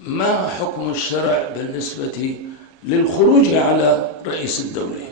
ما حكم الشرع بالنسبة للخروج على رئيس الدولة؟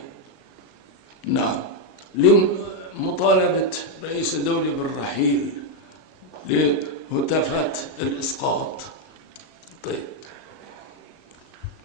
نعم، لمطالبة رئيس الدولة بالرحيل لهتافات الإسقاط. طيب،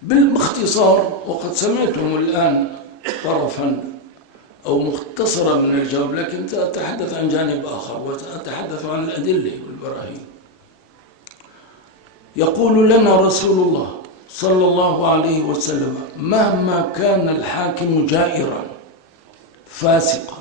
باختصار، وقد سمعتم الآن طرفا أو مختصرا من الجواب، لكن سأتحدث عن جانب آخر وسأتحدث عن الأدلة والبراهين. يقول لنا رسول الله صلى الله عليه وسلم: مهما كان الحاكم جائرا فاسقا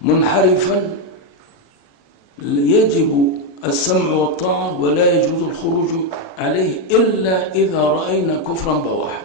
منحرفا يجب السمع والطاعة ولا يجوز الخروج عليه إلا إذا رأينا كفرا بواحا.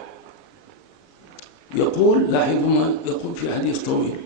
يقول، لاحظوا ما يقول في حديث طويل: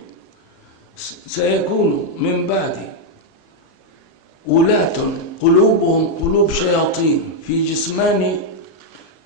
سيكون من بعد ولاة قلوبهم قلوب شياطين في جسمان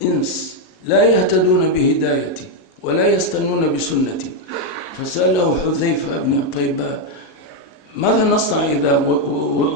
إنس لا يهتدون بهدايتي ولا يستنون بسنتي. فسأله حذيفة بن طيب: ماذا نصنع إذا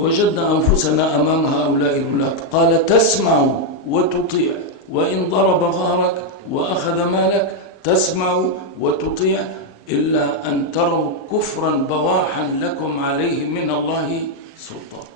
وجدنا أنفسنا أمام هؤلاء الولاة؟ قال: تسمع وتطيع، وإن ضرب ظهرك وأخذ مالك تسمع وتطيع، إلا أن تروا كفرا بواحا لكم عليه من الله سلطان.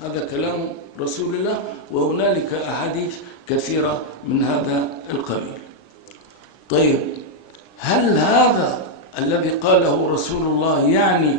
هذا كلام رسول الله، وهنالك أحاديث كثيرة من هذا القبيل. طيب، هل هذا الذي قاله رسول الله يعني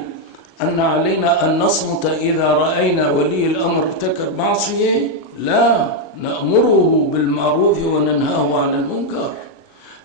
أن علينا أن نصمت إذا رأينا ولي الأمر ارتكب معصية؟ لا، نأمره بالمعروف وننهاه عن المنكر.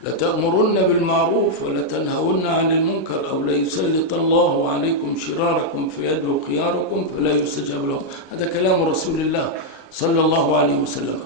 لتأمرن بالمعروف ولتنهون عن المنكر، أو ليسلط الله عليكم شراركم فيدعو خياركم فلا يستجاب لهم. هذا كلام رسول الله صلى الله عليه وسلم.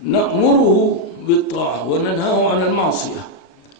نأمره بالطاعة وننهاه عن المعصية،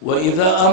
وإذا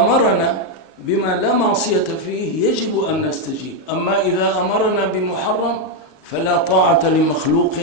أمرنا بما لا معصية فيه يجب أن نستجيب. أما إذا أمرنا بمحرم فلا طاعة لمخلوق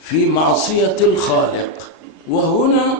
في معصية الخالق. وهنا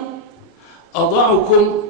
أضعكم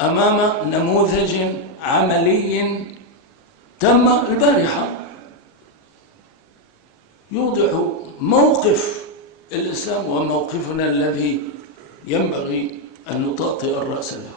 أمام نموذج عملي تم البارحة يوضح موقف الإسلام وموقفنا الذي ينبغي أن نطأطئ الرأس له.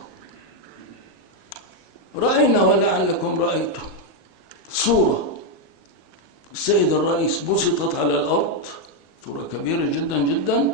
رأينا ولعلكم رأيتم صورة السيد الرئيس بسطت على الأرض، صورة كبيرة جدا جدا،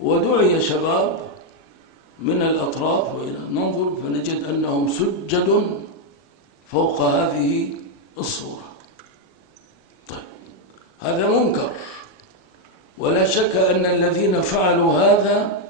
ودعي شباب من الأطراف ننظر فنجد أنهم سجد فوق هذه الصورة. طيب، هذا منكر، ولا شك أن الذين فعلوا هذا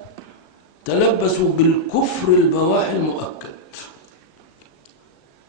تلبسوا بالكفر البواح المؤكد.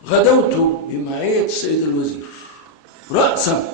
غدوت بمعية السيد الوزير رأسا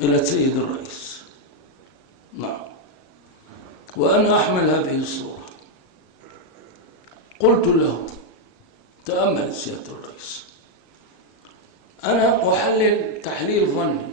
إلى السيد الرئيس، نعم، وأنا أحمل هذه الصورة. قلت له: تأمل سيادة الرئيس، أنا أحلل تحليل ظني،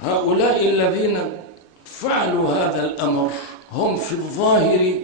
هؤلاء الذين فعلوا هذا الأمر هم في الظاهر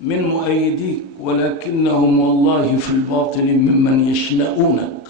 من مؤيديك، ولكنهم والله في الباطن ممن يشنؤونك.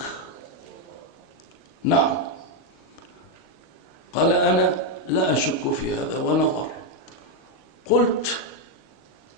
نعم. قال: أنا لا أشك في هذا، ونظر. قلت: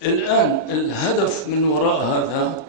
الآن الهدف من وراء هذا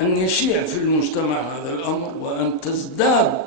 أن يشيع في المجتمع هذا الأمر، وأن تزداد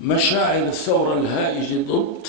مشاعر الثورة الهائجة ضد،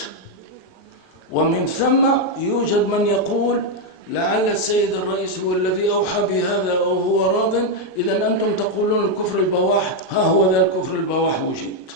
ومن ثم يوجد من يقول لعل السيد الرئيس هو الذي أوحى بهذا أو هو راض، إذا أنتم تقولون الكفر البواح، ها هو ذا الكفر البواح وجد.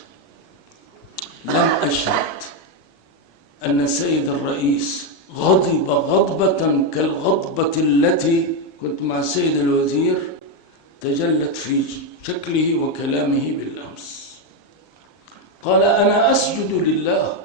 لم أشهد أن السيد الرئيس غضب غضبة كالغضبة التي كنت مع السيد الوزير تجلت في شكله وكلامه بالأمس. قال: أنا أسجد لله،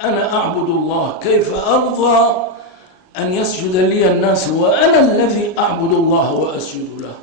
أنا أعبد الله، كيف أرضى أن يسجد لي الناس وأنا الذي أعبد الله وأسجد له؟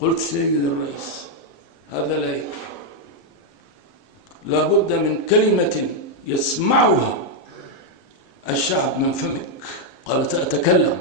قلت: سيد الرئيس، هذا لا يكفي، لا بد من كلمة يسمعها الشعب من فمك. قال: سأتكلم،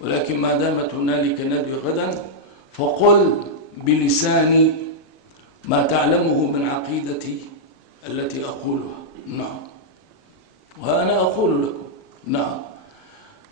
ولكن ما دامت هنالك ندوة غدا فقل بلساني ما تعلمه من عقيدتي التي أقولها. نعم، وأنا أقول لكم نعم،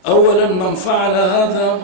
أولا من فعل هذا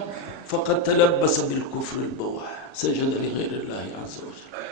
فقد تلبس بالكفر البواح، سجد لغير الله عز وجل.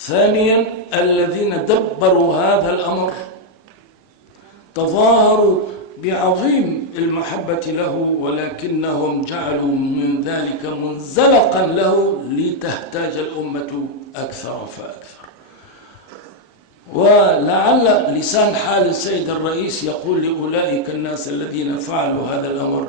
ثانيا الذين دبروا هذا الأمر تظاهروا بعظيم المحبة له، ولكنهم جعلوا من ذلك منزلقا له لتهتاج الأمة أكثر فأكثر. ولعل لسان حال السيد الرئيس يقول لأولئك الناس الذين فعلوا هذا الأمر: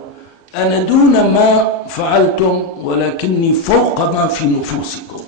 أنا دون ما فعلتم ولكني فوق ما في نفوسكم.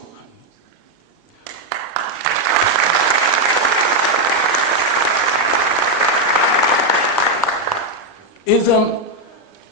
إذن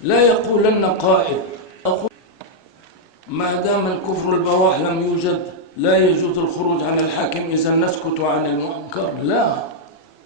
لا يقولن قائل أقول ما دام الكفر البواح لم يوجد لا يجوز الخروج عن الحاكم، إذا نسكت عن المنكر. لا،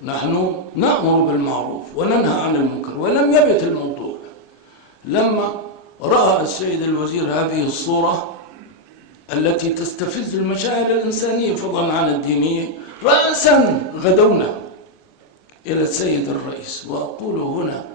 نحن نأمر بالمعروف وننهى عن المنكر. ولم يبت الموضوع. لما رأى السيد الوزير هذه الصورة التي تستفز المشاعر الإنسانية فضلا عن الدينية، رأسا غدونا إلى السيد الرئيس. وأقول هنا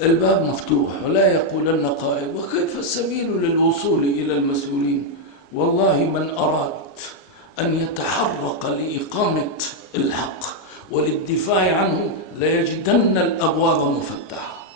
الباب مفتوح، ولا يقولن قائل وكيف السبيل للوصول إلى المسؤولين. والله من أراد أن يتحرك لإقامة الحق وللدفاع عنه ليجدن الأبواب مفتحة،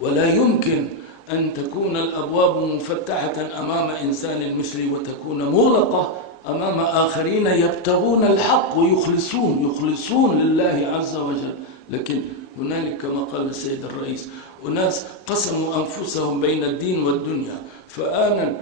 ولا يمكن أن تكون الأبواب مفتحة أمام إنسان مثلي وتكون مغلقة أمام آخرين يبتغون الحق ويخلصون لله عز وجل. لكن هنالك كما قال السيد الرئيس أناس قسموا أنفسهم بين الدين والدنيا، فآنا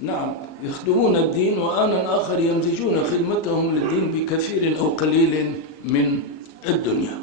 نعم يخدمون الدين وآنا آخر يمزجون خدمتهم للدين بكثير أو قليل من الدنيا.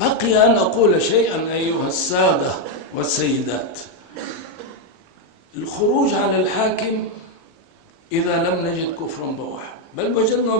بقي أن أقول شيئا أيها السادة والسيدات. الخروج عن الحاكم إذا لم نجد كفرا بواحا، بل وجدنا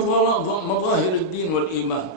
مظاهر الدين والإيمان،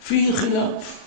فيه خلاف.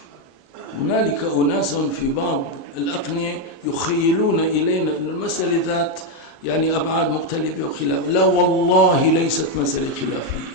هنالك أناس في بعض الأقنية يخيلون إلينا أن المسألة ذات يعني أبعاد مختلفة وخلاف. لا والله ليست مسألة خلافية،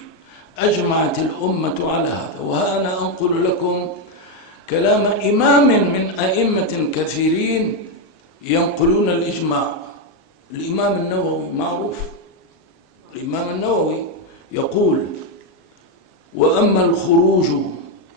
أجمعت الأمة على هذا. وأنا أنقل لكم كلام إمام من أئمة كثيرين ينقلون الإجماع. الإمام النووي معروف، الإمام النووي يقول: وأما الخروج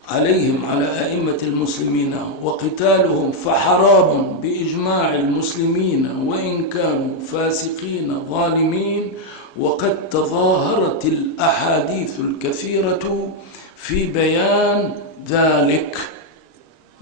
عليهم على أئمة المسلمين وقتالهم فحرام بإجماع المسلمين وإن كانوا فاسقين ظالمين، وقد تظاهرت الأحاديث الكثيرة في بيان ذلك.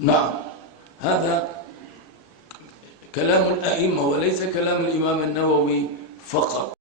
نعم، هذا كلام الأئمة وليس كلام الإمام النووي فقط.